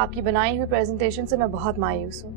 आपकी बनाई हुई प्रेजेंटेशन से मैं बहुत मायूस हूँ।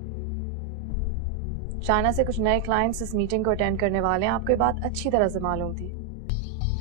चाइना से कुछ नए क्लाइंट्स इस मीटिंग को अटेंड करने वाले हैं, आपको ये बात अच्छी तरह से मालूम थी,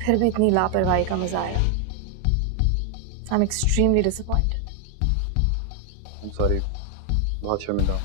फिर भी इतनी लापरवाही का मजा आया। I am extremely disappointed. I am sorry, बहुत शर्मिंदा हूँ।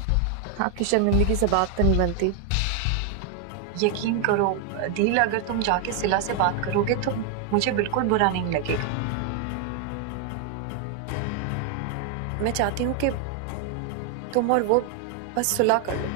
आपकी शर्मिंदगी से बात तो नहीं बनती। यकीन करो दिल, अगर तुम जाके सिला से बात करोगे तो मुझे बिल्कुल बुरा नहीं लगेगा। मैं चाहती हूँ कि तुम और वो बस सुलह कर लो।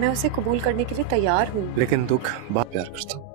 मैं उसे कबूल करने के लिए तैयार हूँ। लेकिन दुख, बहुत प्यार करता हूँ।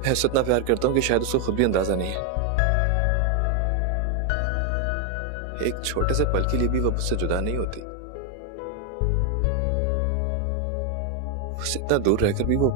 मैं उससे इतना प्यार करता हूँ कि शायद उसको खुद भी अंदाजा नहीं है। एक छोटे से पल के लिए भी वो मुझसे जुदा नहीं होती। उससे इतना दूर रहकर भी वो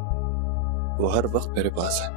हर वक्त मेरे पास है।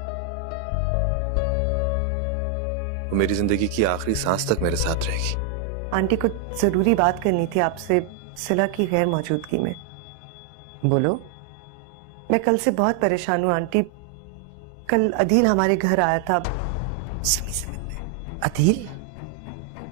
वो मेरी जिंदगी की आखिरी सांस तक मेरे साथ रहेगी। आंटी को जरूरी बात करनी थी आपसे सिला की गैर मौजूदगी में। बोलो। मैं कल से बहुत परेशान हूँ आंटी। कल अदील हमारे घर आया था समी से मिलने। अदील?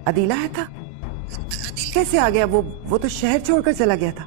अदील आया था? अदील कैसे आ गया? वो तो शहर छोड़कर चला गया था।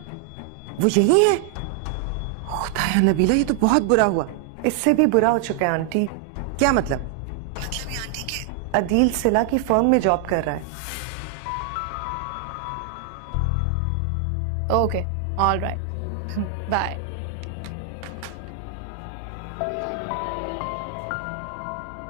वो यही है? खुदाया नबीला, ये तो बहुत बुरा हुआ। इससे भी बुरा हो चुका है आंटी। क्या मतलब? मतलब ये आंटी के अदील सिला की फर्म में जॉब कर रहा है। Okay, all right, bye.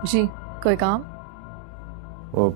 जी, कोई काम? वो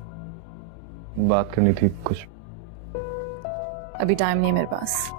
बात करनी थी कुछ। अभी टाइम नहीं है मेरे पास।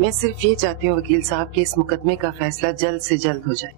मैं सिर्फ ये चाहती हूँ वकील साहब कि इस मुकदमे का फैसला जल्द से जल्द हो जाए।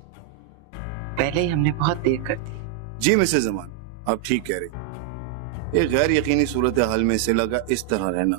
पहले ही हमने बहुत देर कर दी। जी मिसेज जमान, आप ठीक कह रही। एक गैर यकीनी सूरत हाल में सिला का इस तरह रहना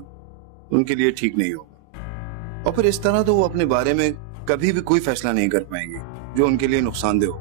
उनके लिए ठीक नहीं होगा, और फिर इस तरह तो वो अपने बारे में कभी भी कोई फैसला नहीं कर पाएंगे जो उनके लिए नुकसानदेह हो।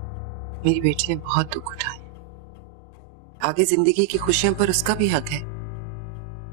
मेरी बेटी ने बहुत दुख उठाए। आगे जिंदगी की खुशियों पर उसका भी हक है।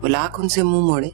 वो लाख उनसे मुंह मोड़े,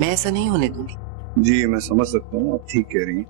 मैं ऐसा नहीं होने दूंगी। जी मैं समझ सकता हूँ, आप ठीक कह रही हैं।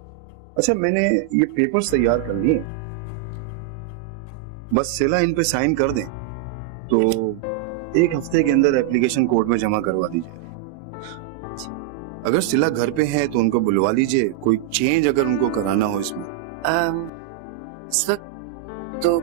अच्छा, मैंने ये पेपर्स तैयार कर लिए, बस सिला इन पे साइन कर दें तो एक हफ्ते के अंदर एप्लीकेशन कोर्ट में जमा करवा दीजिए। अगर सिला घर पे है तो उनको बुलवा लीजिए, कोई चेंज अगर उनको कराना हो इसमें। इस वक्त तो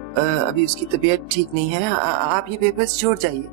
अभी उसकी तबीयत ठीक नहीं है। आप ये पेपर्स छोड़ जाइए,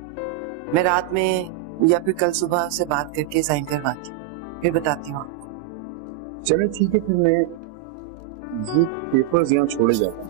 मैं रात में या फिर कल सुबह से बात करके साइन करवाती हूँ, फिर बताती हूँ आपको। चलो ठीक है, फिर मैं ये पेपर्स यहाँ छोड़े जाता हूँ।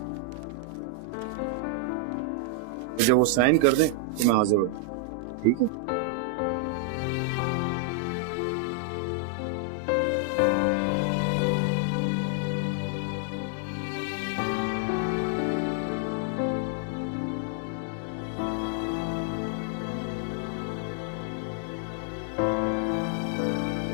जब वो साइन कर दें तो मैं हाजिर हो जाऊँ, ठीक है?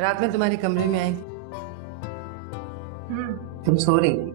रात में तुम्हारे कमरे में आई तुम सो रही थी।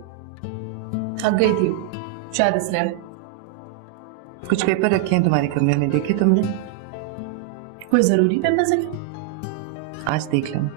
थक गई थी शायद इसलिए। कुछ पेपर रखे हैं तुम्हारे कमरे में, देखे तुमने? कोई जरूरी पेपर से? आज देख लेना।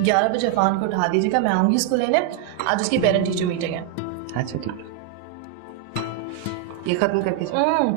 11 बजे अफान को उठा दीजिएगा, मैं आऊंगी इसको लेने। आज उसकी पेरेंट टीचर मीटिंग है। अच्छा ठीक है, ये खत्म करके जाओ।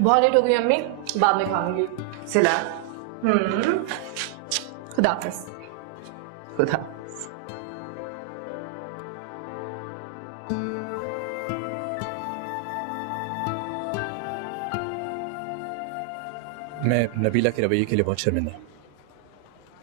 बहुत लेट हो गई अम्मी, बाद में खाऊंगी। सिला। खुदा हाफिज। खुदा। मैं नबीला के रवैये के लिए बहुत शर्मिंदा हूं।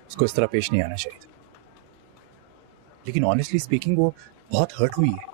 उसको इस तरह पेश नहीं आना चाहिए था, लेकिन ऑनेस्टली स्पीकिंग वो बहुत हर्ट हुई है।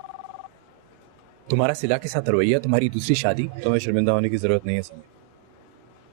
तुम्हारा सिला के साथ रवैया, तुम्हारी दूसरी शादी। तुम्हें शर्मिंदा होने की जरूरत नहीं है समी।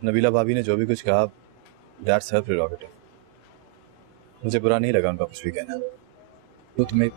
नबीला भाभी ने जो भी कुछ कहा, दैट्स हर प्रेरोगेटिव। मुझे बुरा नहीं लगा उनका कुछ भी कहना। तो तुम्हें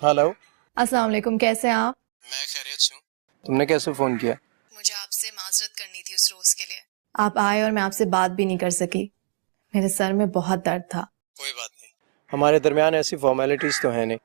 हेलो। अस्सलाम वालेकुम, कैसे हैं आप? मैं खैरियत से हूँ। तुमने कैसे फोन किया? मुझे आपसे माजरत करनी थी उस रोज के लिए। आप आए और मैं आपसे बात भी नहीं कर सकी। मेरे सर में बहुत दर्द था। कोई बात नहीं, हमारे दरमियान ऐसी फॉर्मेलिटीज तो है नहीं।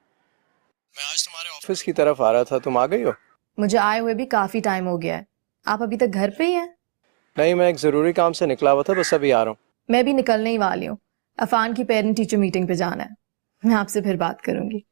मैं आज तुम्हारे ऑफिस की तरफ आ रहा था, तुम आ गई हो? मुझे आए हुए भी काफी टाइम हो गया है। आप अभी तक घर पे ही हैं? नहीं, मैं एक जरूरी काम से निकला हुआ था, बस अभी आ रहा हूँ। मैं भी निकलने ही वाली हूँ। अफान की पेरेंट टीचर मीटिंग पे जाना है। मैं आपसे फिर बात करूंगी।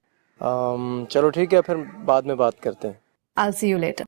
चलो ठीक है, फिर बाद में बात करते हैं। I'll see you later.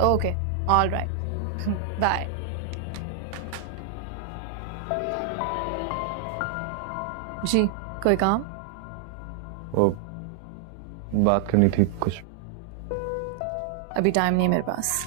Okay, all right. Bye. जी, कोई काम? वो बात करनी थी कुछ। अभी टाइम नहीं है मेरे पास।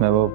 मैं वो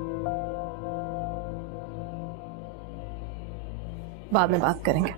बाद में बात करेंगे।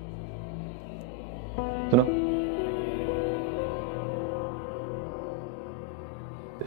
सुनो,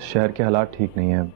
शहर के हालात ठीक नहीं है,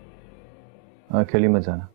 अकेली मत जाना।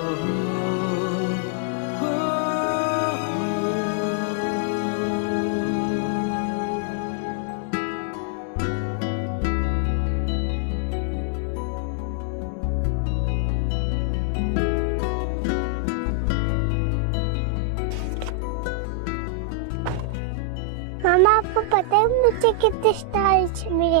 मामा, आपको पता है मुझे कितने स्टार्स मिले?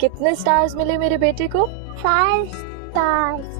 कितने स्टार्स मिले मेरे बेटे को? 5 स्टार्स।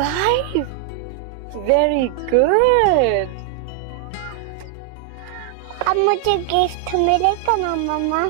5? Very good. अब मुझे गिफ्ट मिलेगा ना मामा?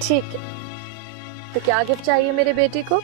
ठीक है, तो क्या गिफ्ट चाहिए मेरे बेटे को?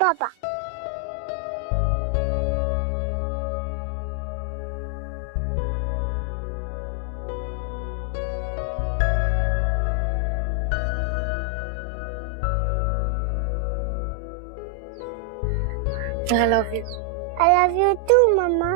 पापा। I love you. I love you too, मम्मा।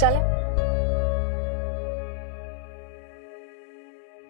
चले।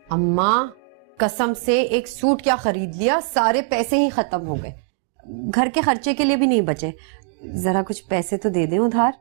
अम्मा, कसम से एक सूट क्या खरीद लिया, सारे पैसे ही खत्म हो गए। घर के खर्चे के लिए भी नहीं बचे। जरा कुछ पैसे तो दे दें उधार।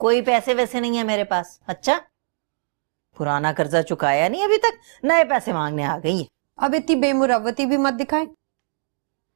कोई पैसे वैसे नहीं है मेरे पास। अच्छा, पुराना कर्जा चुकाया नहीं अभी तक, नए पैसे मांगने आ गई है। अब इतनी बेमुरवती भी मत दिखाए,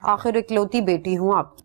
आखिर इकलौती बेटी हूँ आपकी।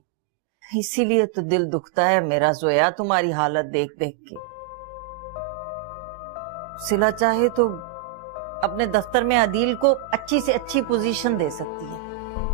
इसीलिए तो दिल दुखता है मेरा जोया तुम्हारी हालत देख देख के। सिला चाहे तो अपने दफ्तर में अदील को अच्छी से अच्छी पोजीशन दे सकती है,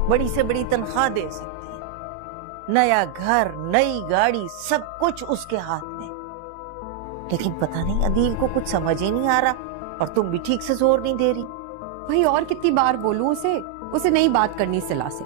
बड़ी से बड़ी तनख्वाह दे सकती है, नया घर, नई गाड़ी, सब कुछ उसके हाथ में। लेकिन पता नहीं अदील को कुछ समझ ही नहीं आ रहा, और तुम भी ठीक से जोर नहीं दे रही। भाई और कितनी बार बोलूं उसे नहीं बात करनी सिला से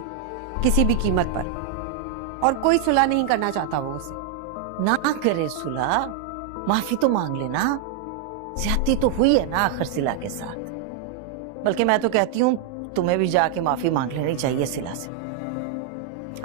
किसी भी कीमत पर, और कोई सुलह नहीं करना चाहता वो उसे। ना करे सुलह, माफी तो मांग लेना। ज्यादती तो हुई है ना आखिर सिला के साथ। बल्कि मैं तो कहती हूँ तुम्हें भी जाके माफी मांग लेनी चाहिए सिला से।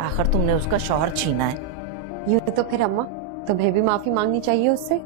आखिर तुमने उसका शौहर छीना है। यूं तो फिर अम्मा तुम्हें भी माफी मांगनी चाहिए उससे।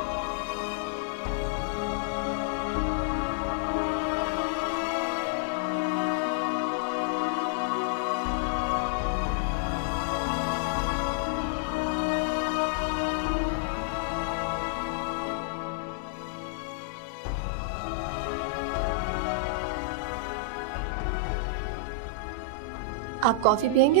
आप कॉफी पियेंगे?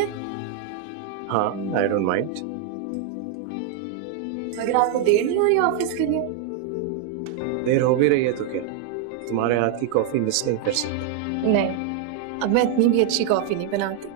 हाँ, आई डोंट माइंड। अगर आपको देर नहीं हो रही ऑफिस के लिए? देर हो भी रही है तो क्या, तुम्हारे हाथ की कॉफी मिस नहीं कर सकती। नहीं, अब मैं इतनी भी अच्छी कॉफी नहीं बनाती।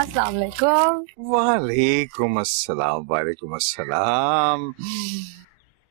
अस्सलाम वालेकुम। वालेकुम अस्सलाम, वालेकुम अस्सलाम।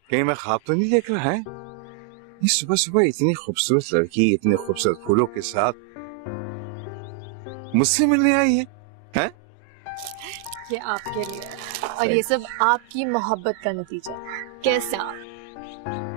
कहीं मैं ख्वाब तो नहीं देख रहा है? ये सुबह सुबह इतनी खूबसूरत लड़की इतने खूबसूरत फूलों के साथ मुझसे मिलने आई है? ये आपके लिए, और ये सब आपकी मोहब्बत का नतीजा। कैसे आप?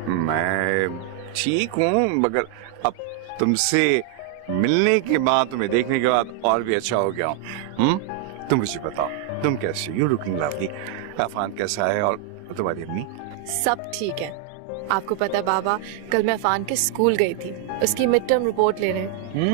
मैं ठीक हूँ, मगर अब तुमसे मिलने के बाद, तुम्हें देखने के बाद और भी अच्छा हो गया हूँ। तुम मुझे बताओ, तुम कैसे? You looking lovely. अफान कैसा है और तुम्हारी अम्मी? सब ठीक है। आपको पता है बाबा, कल मैं अफान के स्कूल गई थी उसकी मिड टर्म रिपोर्ट लेने,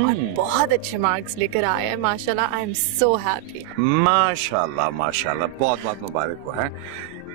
और बहुत अच्छे मार्क्स लेकर आया है माशाल्लाह। I am so happy. माशाल्लाह माशाल्लाह, बहुत बहुत मुबारक हो है।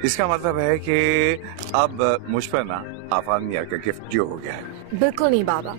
इसका मतलब है कि अब मुझ पर ना अफान मियां का गिफ्ट जो हो गया है। बिल्कुल नहीं बाबा,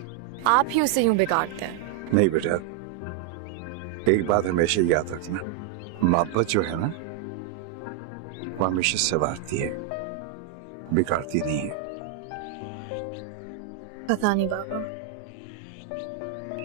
आप ही उसे यूं बिगाड़ते हैं। नहीं बेटा, एक बात हमेशा याद रखना, मोहब्बत जो है ना वो हमेशा संवारती है, बिगाड़ती नहीं है। पता नहीं बाबा,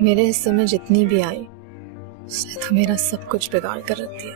मेरे हिस्से में जितनी भी आई उसने तो मेरा सब कुछ बिगाड़ कर रख दिया।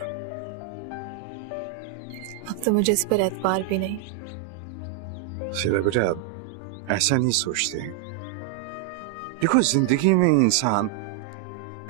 अब तो मुझे इस पर एतबार भी नहीं। सिला बेटा, ऐसा नहीं सोचते। देखो, जिंदगी में इंसान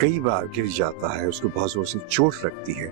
कई बार गिर जाता है, उसको बहुत जोर से चोट लगती है,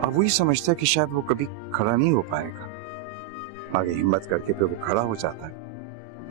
अब वही समझता है कि शायद वो कभी खड़ा नहीं हो पाएगा। आगे हिम्मत करके फिर वो खड़ा हो जाता है।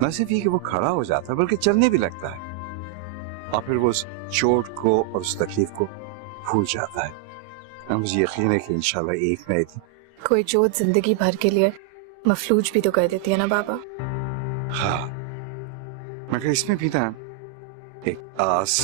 न सिर्फ ये कि वो खड़ा हो जाता है, बल्कि चलने भी लगता है, और फिर वो उस चोट को और उस तकलीफ को भूल जाता है। मुझे यकीन है कि इंशाल्लाह एक न एक दिन कोई चोट जिंदगी भर के लिए मफलूज भी तो कर देती है ना बाबा। हाँ, मगर इसमें भी ना एक आस,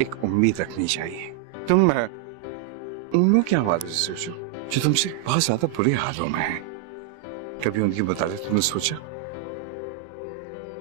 एक उम्मीद रखनी चाहिए। तुम उन लोग के हवाले से सोचो जो तुमसे बहुत ज्यादा बुरे हालों में हैं। कभी उनके मुताबिक तुमने सोचा?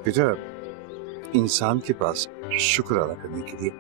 बेटा, इंसान के पास शुक्र अदा करने के लिए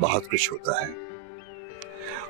बहुत कुछ होता है,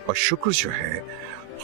और शुक्र जो है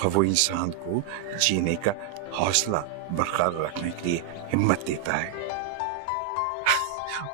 वो इंसान को जीने का हौसला बरकरार रखने के लिए हिम्मत देता है।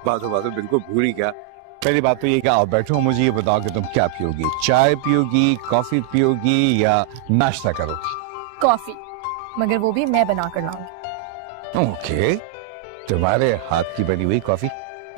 बातों बातों बिल्कुल भूल ही गया। पहली बात तो ये कि आओ बैठो, मुझे ये बताओ कि तुम क्या पियोगी, चाय पियोगी, कॉफी पियोगी या नाश्ता करोगी? कॉफी, मगर वो भी मैं बना कर लाऊंगी। ओके, तुम्हारे हाथ की बनी हुई कॉफी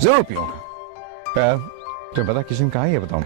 जरूर पीऊंगा। तुम्हें पता किचन कहाँ है ये बताओ?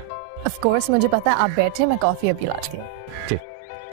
ऑफ कोर्स मुझे पता है, आप बैठे, मैं कॉफी अभी लाती हूँ। ठीक,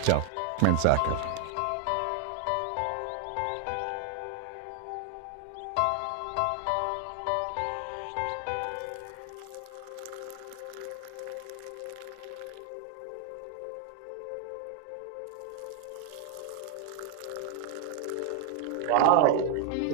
जाओ, मैं इंतजार कर रहा हूं।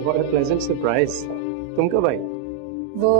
What a pleasant surprise. तुम कब आई? वो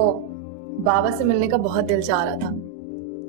बाबा से मिलने का बहुत दिल चाह रहा था,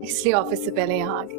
इसलिए ऑफिस से पहले यहाँ आ गई।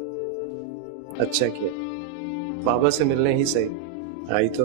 अच्छा किया, बाबा से मिलने ही सही आई तो।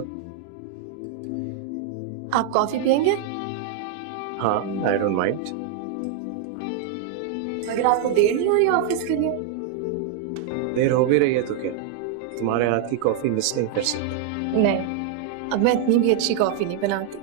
आप कॉफी पियेंगे? हाँ, I don't mind. मगर आपको देर नहीं हो रही ऑफिस के लिए? देर हो भी रही है तो क्या, तुम्हारे हाथ की कॉफी मिस नहीं कर सकती। नहीं, अब मैं इतनी भी अच्छी कॉफी नहीं बनाती।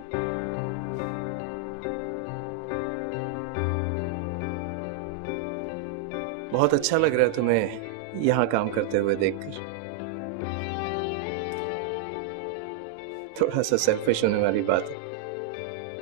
बहुत अच्छा लग रहा है तुम्हें यहाँ काम करते हुए देखकर। थोड़ा सा सेल्फिश होने वाली बात है,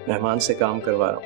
मेहमान से काम करवा रहा हूं,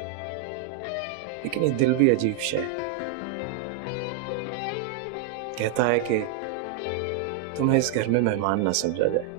लेकिन ये दिल भी अजीब शय है। कहता है कि तुम्हें इस घर में मेहमान ना समझा जाए।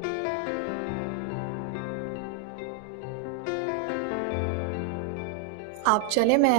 आप चले, मैं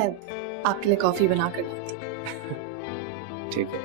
आपके लिए कॉफी बना कर लाती हूँ। ठीक है।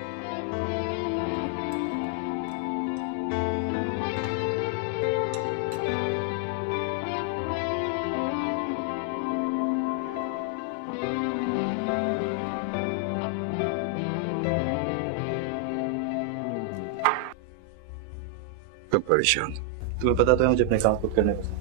कब परेशान? तुम्हें पता तो है मुझे अपने काम खुद करने पसंद।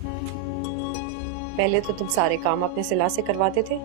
पहले तो तुम सारे काम अपने सिला से करवाते थे,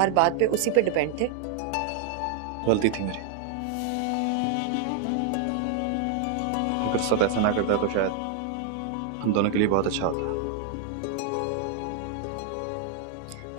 हर बात पे उसी पे डिपेंड थे। गलती थी मेरी, अगर सब ऐसा ना करता तो शायद हम दोनों के लिए बहुत अच्छा होता।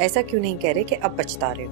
ऐसा क्यों नहीं कह रहे कि अब पछता रहे हो?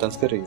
तंज कर रही हो,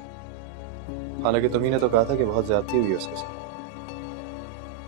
हालांकि तुम्ही ने तो कहा था कि बहुत ज्यादती हुई है उसके साथ।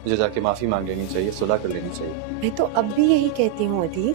मुझे जाके माफी मांग लेनी चाहिए, सुलह कर लेनी चाहिए। मैं तो अब भी यही कहती हूँ अदील,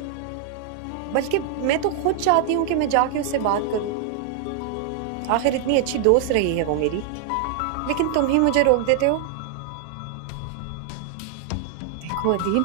बल्कि मैं तो खुद चाहती हूँ कि मैं जाके उससे बात करूँ। आखिर इतनी अच्छी दोस्त रही है वो मेरी, लेकिन तुम ही मुझे रोक देते हो। देखो अदील,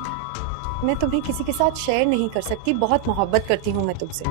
मैं तुम्हें किसी के साथ शेयर नहीं कर सकती, बहुत मोहब्बत करती हूँ मैं तुमसे,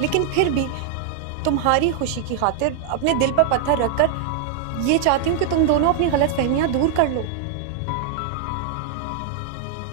लेकिन फिर भी तुम्हारी खुशी की खातिर अपने दिल पर पत्थर रखकर ये चाहती हूँ कि तुम दोनों अपनी गलत फहमियां दूर कर लो।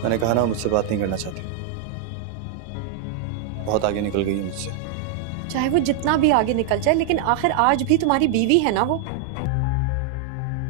मैंने कहा ना, मुझसे बात नहीं करना चाहती, बहुत आगे निकल गई है मुझसे। चाहे वो जितना भी आगे निकल जाए, लेकिन आखिर आज भी तुम्हारी बीवी है ना वो।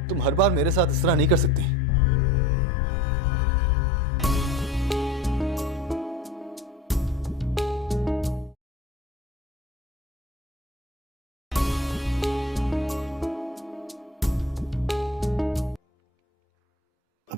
तुम हर बार मेरे साथ इस तरह नहीं कर सकती।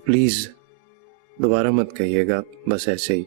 प्लीज दोबारा मत कहिएगा, बस ऐसे ही।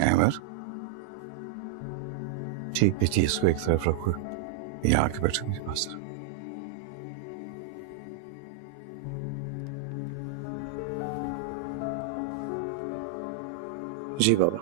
अहमद, ठीक है, चीज को एक तरफ रखो, यहाँ आके बैठो मेरे पास। जी बाबा।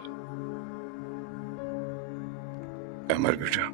अमर बेटा,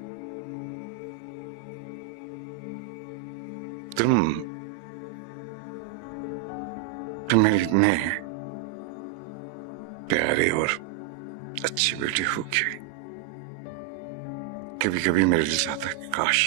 तुम मेरे इतने प्यारे और अच्छी बेटी हो कि कभी कभी मेरे दिल चाहता है काश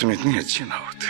तुम इतनी अच्छी ना होते।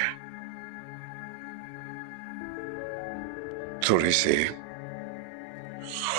थोड़ी सी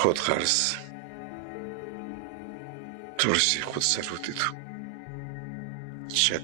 खुद गर्ज, थोड़ी सी खुद सर होती तो शायद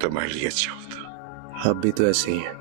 तुम्हारे लिए अच्छा होता। आप भी तो ऐसे ही हैं,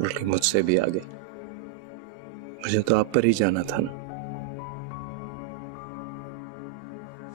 बल्कि मुझसे भी आगे। मुझे तो आप पर ही जाना था ना।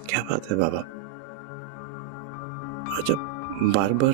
क्या बात है बाबा, आज अब बार बार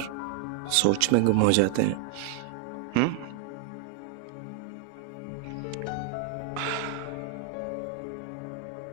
सोच में गुम हो जाते हैं।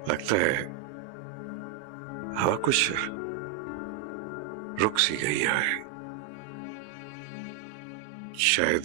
लगता है हवा कुछ रुक सी गई है, शायद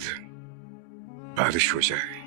बारिश हो जाए।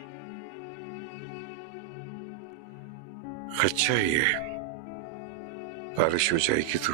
खर्चा ही है, बारिश हो जाएगी तो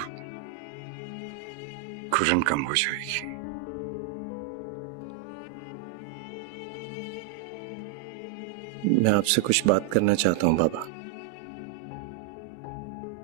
घुटन कम हो जाएगी। मैं आपसे कुछ बात करना चाहता हूं बाबा।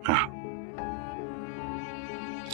हाँ,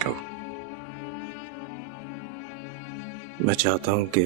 कहो। मैं चाहता हूं कि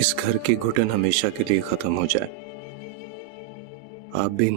इस घर की घुटन हमेशा के लिए खत्म हो जाए। आप भी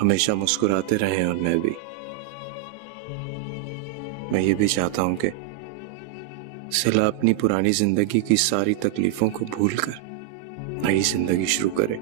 हमेशा मुस्कुराते रहें और मैं भी। मैं ये भी चाहता हूं कि सिला अपनी पुरानी जिंदगी की सारी तकलीफों को भूलकर नई जिंदगी शुरू करे।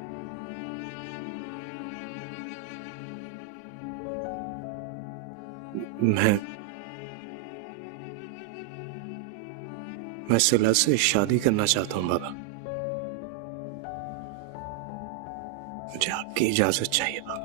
मैं सिला से शादी करना चाहता हूं बाबा। मुझे आपकी इजाजत चाहिए बाबा।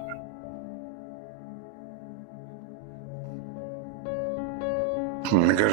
मगर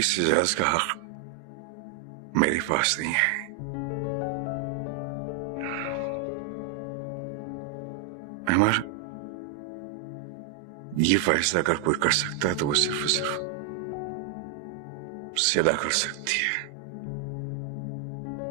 इस इजाजत का हक मेरे पास नहीं है। अमर, ये फैसला अगर कोई कर सकता है तो वो सिर्फ और सिर्फ सिला कर सकती है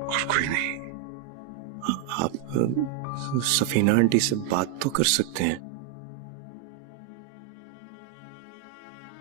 और कोई नहीं। आप सफीना आंटी से बात तो कर सकते हैं।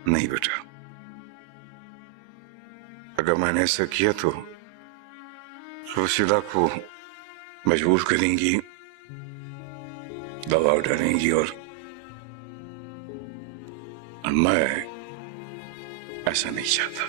नहीं बेटा, अगर मैंने ऐसा किया तो सिला को मजबूर करेंगी, दबाव डालेंगी और मैं ऐसा नहीं चाहता।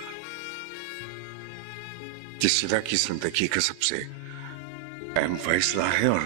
सिला की जिंदगी का सबसे अहम फैसला है और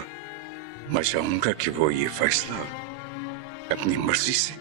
मैं चाहूंगा कि वो ये फैसला अपनी मर्जी से,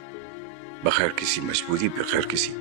बगैर किसी मजबूरी, बगैर किसी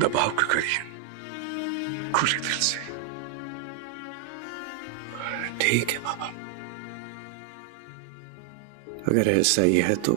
दबाव के करिए, खुले दिल से। ठीक है बाबा, अगर ऐसा ही है तो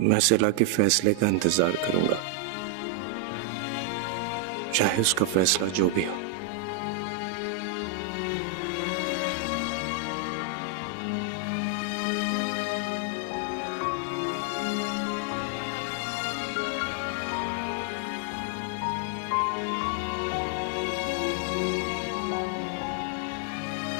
मैं सिला के फैसले का इंतजार करूंगा, चाहे उसका फैसला जो भी हो।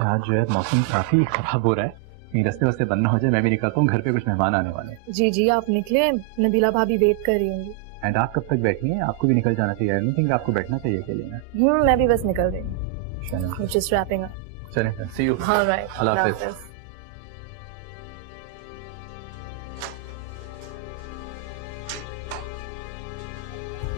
आज जो है मौसम काफी खराब हो रहा है, कहीं रास्ते वास्ते बंद ना हो जाए। मैं भी निकलता हूँ, घर पे कुछ मेहमान आने वाले हैं। जी जी आप निकले, नबीला भाभी वेट कर रही होंगी। एंड आप कब तक बैठी हैं? आपको भी निकल जाना चाहिए। आई थिंक आपको बैठना चाहिए अकेले में। मैं भी बस निकल रही हूँ। Just wrapping up. चलें, सी यू। ऑलराइट, अल्लाह हाफिज़।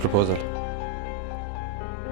प्रपोजल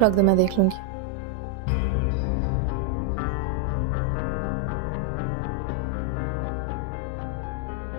रख दो, मैं देख लूंगी।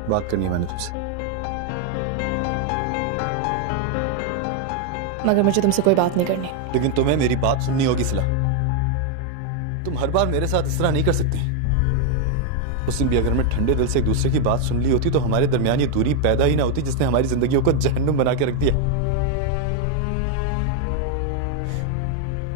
बात करनी है मैंने तुमसे। मगर मुझे तुमसे कोई बात नहीं करनी। लेकिन तुम्हें मेरी बात सुननी होगी सिला। तुम हर बार मेरे साथ इस तरह नहीं कर सकती। उस दिन भी अगर मैं ठंडे दिल से एक दूसरे की बात सुन ली होती तो हमारे दरमियान ये दूरी पैदा ही ना होती जिसने हमारी जिंदगियों को जहन्नुम बना के रख दिया।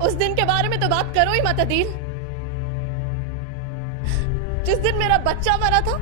उस दिन के बारे में तो बात करो ही मत अदील। जिस दिन मेरा बच्चा मरा था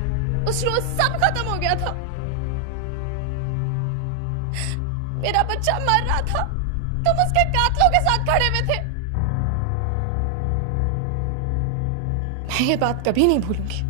उस रोज सब खत्म हो गया था। मेरा बच्चा मर रहा था, तुम उसके कातलों के साथ खड़े हुए थे। मैं ये बात कभी नहीं भूलूंगी।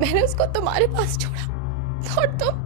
मैंने उसको तुम्हारे पास छोड़ा और तुम।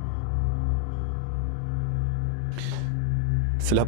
सिला,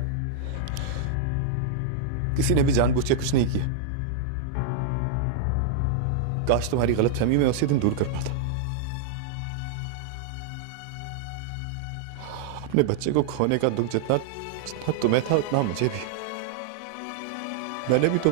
किसी ने भी जानबूझ के कुछ नहीं किया। काश तुम्हारी गलतफहमी में उसी दिन दूर कर पाता। अपने बच्चे को खोने का दुख जितना तुम्हें था उतना मुझे भी। मैंने भी तो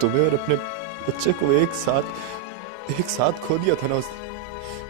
तुम्हें और अपने बच्चे को एक साथ खो दिया था ना उस।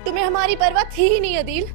तुम्हें हमारी परवाह थी ही नहीं अदील।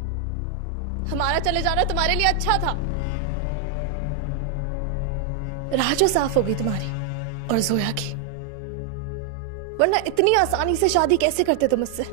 हमारा चले जाना तुम्हारे लिए अच्छा था। राह जो साफ हो गई तुम्हारी और जोया की, वरना इतनी आसानी से शादी कैसे करते तुम मुझसे?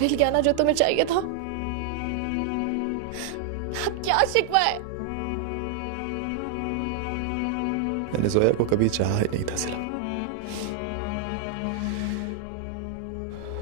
मिल गया ना जो तुम्हें चाहिए था। अब क्या शिकवा है? मैंने जोया को कभी चाहा ही नहीं था सिला।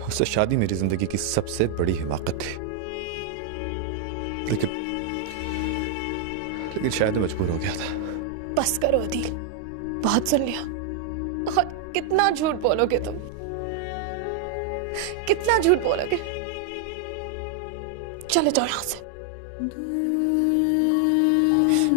उससे शादी मेरी जिंदगी की सबसे बड़ी हिमाकत थी, लेकिन शायद मजबूर हो गया था। बस करो अदील, बहुत सुन लिया। और कितना झूठ बोलोगे तुम, कितना झूठ बोलोगे? चले जाओ यहां से,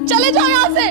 चले जाओ यहां से।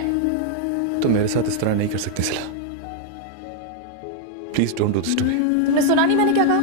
तुम मेरे साथ इस तरह नहीं कर सकते सिला। Please don't do this to me. तुमने सुना नहीं मैंने क्या कहा?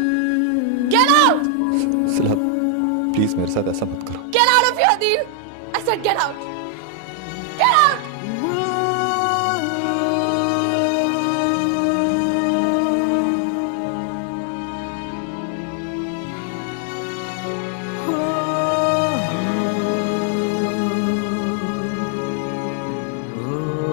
Get out. सिला प्लीज मेरे साथ ऐसा मत करो। Get out of your Adeel. I said get out. Get out.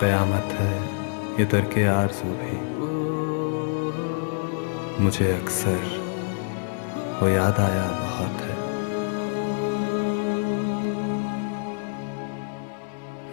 क़यामत है ये दरके आरज़ू भी, मुझे अक्सर वो याद आया बहुत है,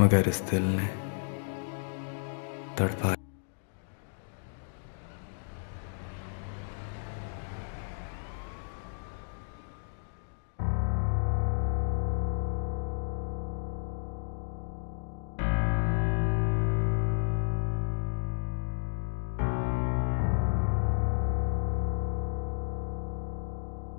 मगर इस दिल ने तड़पा।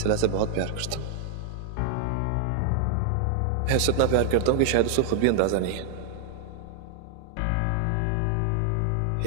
सिला से बहुत प्यार करता हूं। मैं उससे इतना प्यार करता हूं कि शायद उसको खुद भी अंदाजा नहीं है।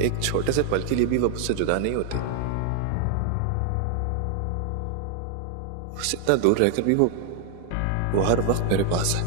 एक छोटे से पल के लिए भी वो मुझसे जुदा नहीं होती। उससे इतना दूर रहकर भी वो हर वक्त मेरे पास है।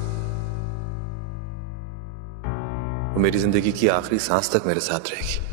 वो मेरी जिंदगी की आखिरी सांस तक मेरे साथ रहेगी।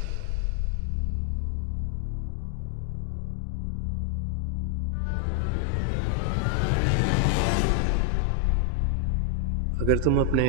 अगर तुम अपने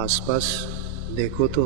आसपास देखो तो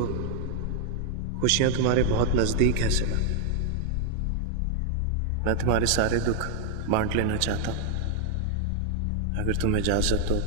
खुशियां तुम्हारे बहुत नजदीक है सिला। मैं तुम्हारे सारे दुख बांट लेना चाहता हूं। अगर तुम्हें इजाजत हो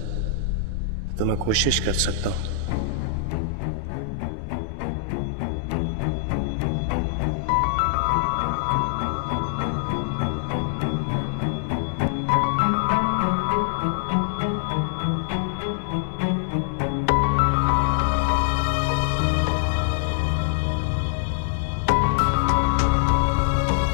तो मैं कोशिश कर सकता हूं।